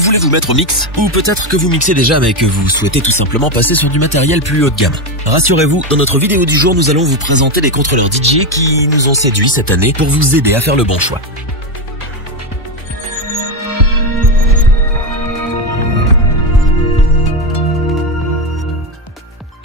Vous voulez vous mettre au mix? Ou peut-être que vous mixez déjà mais que vous souhaitez tout simplement passer sur du matériel plus haut de gamme. Rassurez-vous, dans notre vidéo du jour, nous allons vous présenter les contrôleurs DJ qui nous ont séduits cette année pour vous aider à faire le bon choix.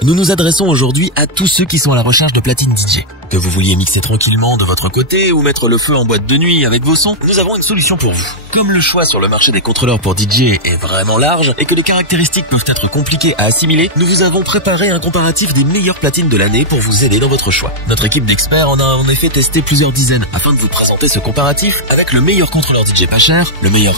Nous nous adressons aujourd'hui à tous ceux qui sont à la recherche de platines DJ. Que vous vouliez mixer tranquillement de votre côté ou mettre le feu en boîte de nuit avec vos sons, nous avons une solution pour vous. Comme le choix sur le marché des contrôleurs pour DJ est vraiment large et que les caractéristiques peuvent être compliquées à assimiler, nous vous avons préparé un comparatif des meilleures platines de l'année pour vous aider dans votre choix. Notre équipe d'experts en a en effet testé plusieurs dizaines afin de vous présenter ce comparatif avec le meilleur contrôleur DJ pas cher, le meilleur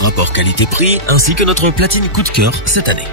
rapport qualité-prix ainsi que notre platine coup de cœur cette année.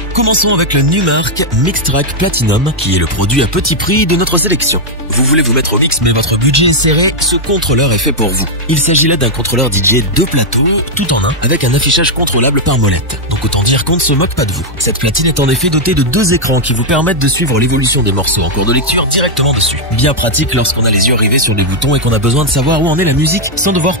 Commençons avec le Numark Mixtrack Platinum, qui est le produit à petit prix de notre sélection. Vous voulez vous mettre au mix mais votre budget est serré, ce contrôleur est fait pour vous. Il s'agit là d'un contrôleur DJ 2 plateaux, tout en un, avec un affichage contrôlable par molette. Donc autant dire qu'on ne se moque pas de vous. Cette platine est en effet dotée de 2 écrans qui vous permettent de suivre l'évolution des morceaux en cours de lecture directement dessus. Bien pratique lorsqu'on a les yeux rivés sur des boutons et qu'on a besoin de savoir où en est la musique sans devoir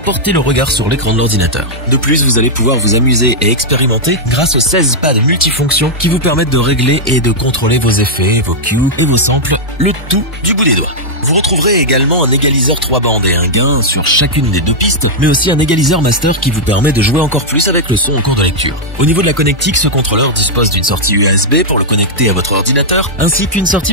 porter le regard sur l'écran de l'ordinateur. De plus, vous allez pouvoir vous amuser et expérimenter grâce aux 16 pads multifonctions qui vous permettent de régler et de contrôler vos effets, vos cues et vos samples, le tout du bout des doigts. Vous retrouverez également un égaliseur 3 bandes et un gain sur chacune des 2 pistes, mais aussi un égaliseur master qui vous permet de jouer encore plus avec le son en cours de lecture. Au niveau de la connectique, ce contrôleur dispose d'une sortie USB pour le connecter à votre ordinateur, ainsi qu'une sortie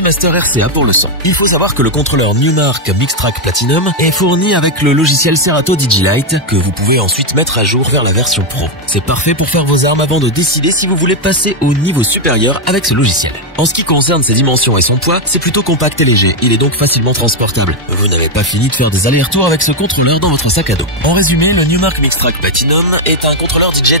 master RCA pour le son. Il faut savoir que le contrôleur Numark Mixtrack Platinum est fourni avec le logiciel Serato DJ Lite, que vous pouvez ensuite mettre à jour vers la version Pro. C'est parfait pour faire vos armes avant de décider si vous voulez passer au niveau supérieur avec ce logiciel. En ce qui concerne ses dimensions et son poids, c'est plutôt compact et léger, il est donc facilement transportable. Vous n'avez pas fini de faire des allers-retours avec ce contrôleur dans votre sac à dos. En résumé, le Numark Mixtrack Platinum est un contrôleur DJ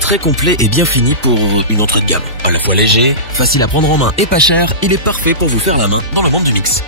très complet et bien fini pour une entrée de gamme. À la fois léger, facile à prendre en main et pas cher, il est parfait pour vous faire la main dans le monde du mix.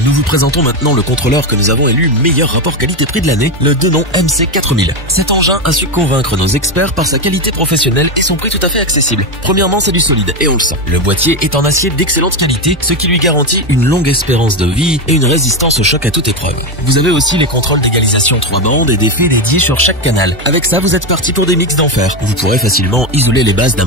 Nous vous présentons maintenant le contrôleur que nous avons élu meilleur rapport qualité-prix de l'année, le Denon MC4000. Cet engin a su convaincre nos experts par sa qualité professionnelle et son prix tout à fait accessible. Premièrement, c'est du solide et on le sent. Le boîtier est en acier d'excellente qualité, ce qui lui garantit une longue espérance de vie et une résistance au choc à toute épreuve. Vous avez aussi les contrôles d'égalisation 3 bandes et d'effets dédiés sur chaque canal. Avec ça, vous êtes parti pour des mix d'enfer. Vous pourrez facilement isoler les basses d'un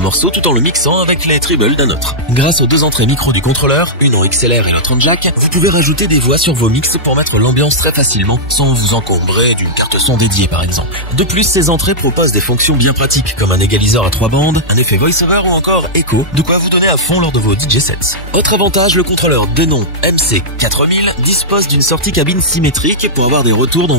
morceau tout en le mixant avec les trebles d'un autre. Grâce aux 2 entrées micro du contrôleur, une en XLR et l'autre en jack, vous pouvez rajouter des voix sur vos mix pour mettre l'ambiance très facilement sans vous encombrer d'une carte son dédiée par exemple. De plus, ces entrées proposent des fonctions bien pratiques comme un égaliseur à 3 bandes, un effet voice-over ou encore écho, de quoi vous donner à fond lors de vos DJ sets. Autre avantage, le contrôleur Denon MC4000 dispose d'une sortie cabine symétrique pour avoir des retours dans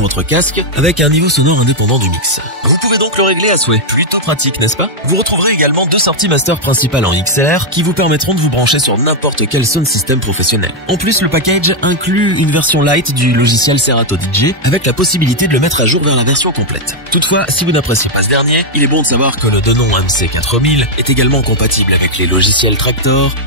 votre casque avec un niveau sonore indépendant du mix. Vous pouvez donc le régler à souhait. Plutôt pratique, n'est-ce pas? Vous retrouverez également 2 sorties master principales en XLR qui vous permettront de vous brancher sur n'importe quel sound system professionnel. En plus, le package inclut une version light du logiciel Serato DJ avec la possibilité de le mettre à jour vers la version complète. Toutefois, si vous n'appréciez pas ce dernier, il est bon de savoir que le Denon MC4000 est également compatible avec les logiciels Traktor,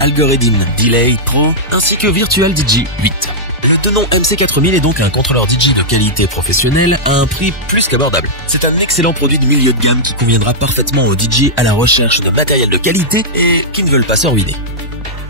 Algoriddim Delay Pro ainsi que Virtual DJ 8. Le Denon MC4000 est donc un contrôleur DJ de qualité professionnelle à un prix plus qu'abordable. C'est un excellent produit de milieu de gamme qui conviendra parfaitement aux DJ à la recherche de matériel de qualité et qui ne veulent pas se ruiner.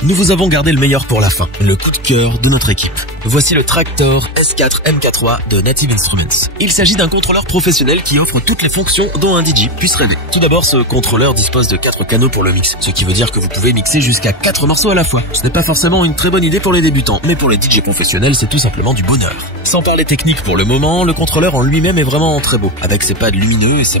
Nous vous avons gardé le meilleur pour la fin, le coup de cœur de notre équipe. Voici le Traktor S4 MK3 de Native Instruments. Il s'agit d'un contrôleur professionnel qui offre toutes les fonctions dont un DJ puisse rêver. Tout d'abord, ce contrôleur dispose de 4 canaux pour le mix, ce qui veut dire que vous pouvez mixer jusqu'à 4 morceaux à la fois. Ce n'est pas forcément une très bonne idée pour les débutants, mais pour les DJ professionnels, c'est tout simplement du bonheur. Sans parler technique pour le moment, le contrôleur en lui-même est vraiment très beau. Avec ses pads lumineux et ses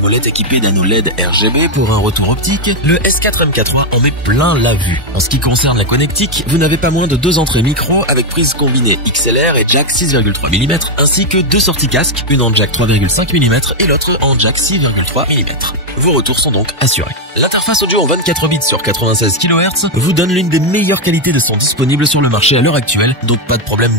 molettes équipées d'anneaux LED RGB pour un retour optique, le S4 MK3 en met plein la vue. En ce qui concerne la connectique, vous n'avez pas moins de 2 entrées micro avec prise combinée XLR et jack 6,3 mm, ainsi que 2 sorties casque, une en jack 3,5 mm et l'autre en jack 6,3 mm. Vos retours sont donc assurés. L'interface audio en 24 bits sur 96 kHz vous donne l'une des meilleures qualités de son disponibles sur le marché à l'heure actuelle, donc pas de problème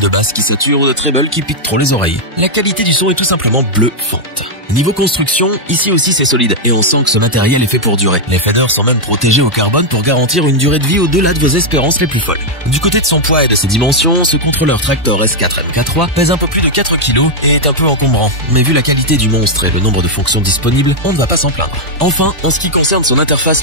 de basse qui sature ou de treble qui pique trop les oreilles. La qualité du son est tout simplement bluffante. Niveau construction, ici aussi c'est solide et on sent que ce matériel est fait pour durer. Les faders sont même protégés au carbone pour garantir une durée de vie au-delà de vos espérances les plus folles. Du côté de son poids et de ses dimensions, ce contrôleur Traktor S4 MK3 pèse un peu plus de 4 kg et est un peu encombrant. Mais vu la qualité du monstre et le nombre de fonctions disponibles, on ne va pas s'en plaindre. Enfin, en ce qui concerne son interface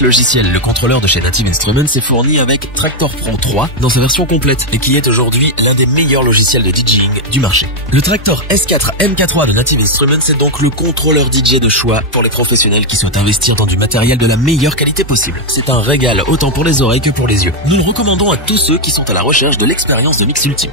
logicielle, le contrôleur de chez Native Instruments est fourni avec Traktor Pro 3 dans sa version complète et qui est aujourd'hui l'un des meilleurs logiciels de DJing du marché. Le Traktor S4 MK3 de Native Instruments est donc le contrôleur DJ de choix pour les professionnels qui souhaitent investir dans du matériel de la meilleure qualité possible. C'est un régal autant pour les oreilles que pour les yeux. Nous le recommandons à tous ceux qui sont à la recherche de l'expérience de mix ultime.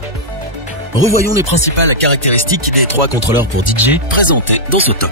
Revoyons les principales caractéristiques des 3 contrôleurs pour DJ présentés dans ce top.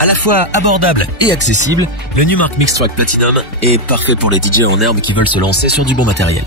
À la fois abordable et accessible, le Numark Mixtrack Platinum est parfait pour les DJ en herbe qui veulent se lancer sur du bon matériel.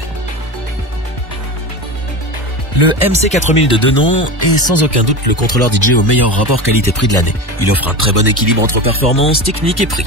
Le MC4000 de Denon est sans aucun doute le contrôleur DJ au meilleur rapport qualité-prix de l'année. Il offre un très bon équilibre entre performance, technique et prix.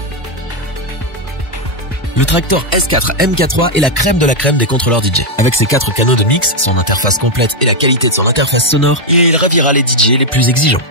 Le Traktor S4 MK3 est la crème de la crème des contrôleurs DJ. Avec ses 4 canaux de mix, son interface complète et la qualité de son interface sonore, il ravira les DJ les plus exigeants.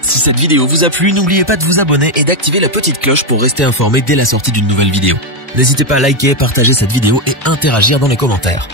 Si cette vidéo vous a plu, n'oubliez pas de vous abonner et d'activer la petite cloche pour rester informé dès la sortie d'une nouvelle vidéo. N'hésitez pas à liker, partager cette vidéo et interagir dans les commentaires.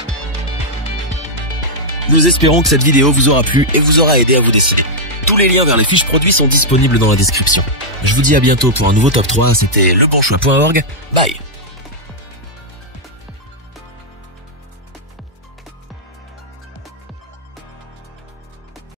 Nous espérons que cette vidéo vous aura plu et vous aura aidé à vous décider. Tous les liens vers les fiches produits sont disponibles dans la description. Je vous dis à bientôt pour un nouveau top 3, c'était lebonchoix.org. Bye.